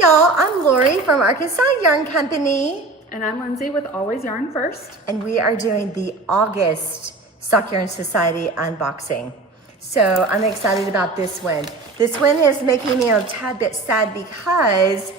y'all, I'm Lorri from Arkansas Yarn Company. And I'm Lindsey with Always Yarn First. And we are doing the August Sock Yarn Society unboxing. So I'm excited about this one. This one is making me a tad bit sad because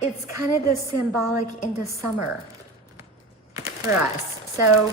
it's kind of the symbolic into summer for us. So,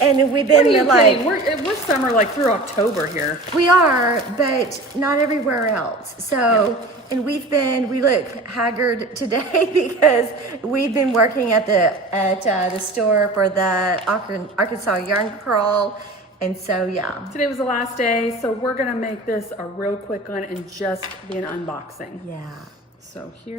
and we've been Kidding? We're summer like through October here. We are, but not everywhere else. So, and we look haggard today because we've been working at the store for the Arkansas Yarn Crawl. And so, yeah. Today was the last day, so we're gonna make this a real quick one and just be an unboxing. Yeah. So here.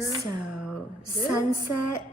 So, sunset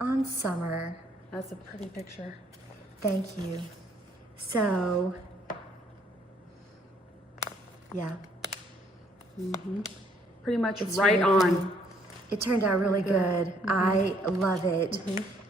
on summer. That's a pretty picture. Thank you. So, yeah. Pretty much It's right really on. pretty. It turned out really good. I love it.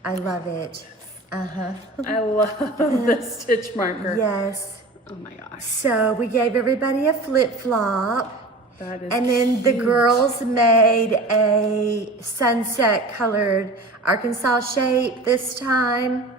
I love it. I love this stitch marker. Yes. Oh my gosh. So we gave everybody a flip-flop. That is And then the cute. girls made a sunset colored Arkansas shape this time.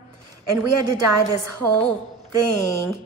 And we had to dye this whole thing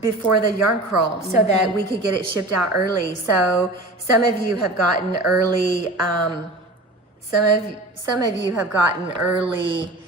before the yarn crawl so that we could get it shipped out early. So some of you have gotten early, some of you have gotten early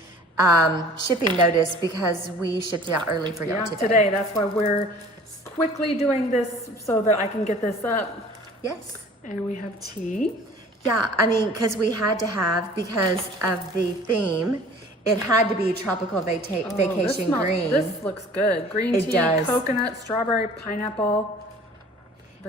shipping notice because we shipped it out early for y'all today. That's why we're quickly doing this so that I can get this up. Yes. And we have tea. Yeah, I mean, because we had to have, because of the theme, it had to be tropical vacation green. This looks good. Green It tea, does. coconut, strawberry, pineapple.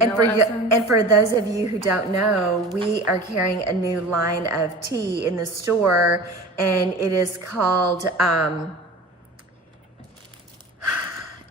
And vanilla essence. for those of you who don't know, we are carrying a new line of tea in the store, and it is called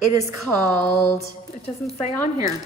It doesn't say on here.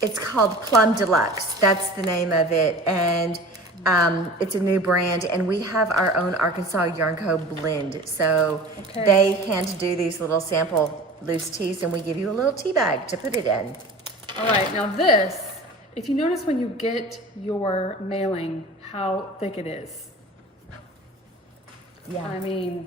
it's called Plum Deluxe. That's the name of it, and it's a new brand, and we have our own Arkansas Yarn Co. blend. So they hand do these little sample loose teas, and we give you a little tea bag to put it in. All right, now this, if you notice when you get your mailing, how thick it is. Yeah. I mean,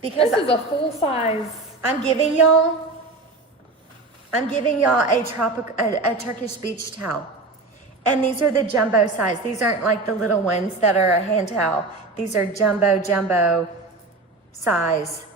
Because this is a full size. I'm giving y'all a Turkish beach towel. And these are the jumbo size. These aren't like the little ones that are a hand towel. These are jumbo size.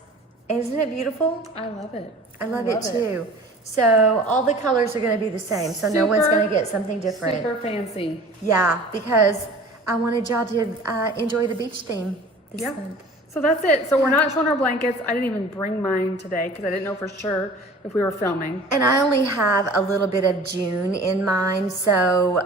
Isn't it beautiful? I love it. I love it too. So all the colors are gonna be the same. So no one's gonna get something different. Super fancy. Yeah, because I wanted y'all to enjoy the beach theme this month. So that's it. So we're not showing our blankets. I didn't even bring mine today because I didn't know for sure if we were filming. And I only have a little bit of June in mind, so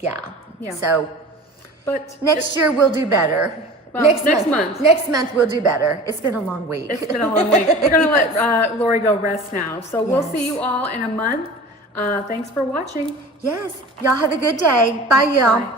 Yeah. So But next year we'll do better. Well, next month. Next month we'll do better. It's been a long week. it's been a long week. We're gonna let Lorri go rest now. So we'll see you all in a month. Thanks for watching. Yes. Y'all have a good day. Bye, y'all. Bye.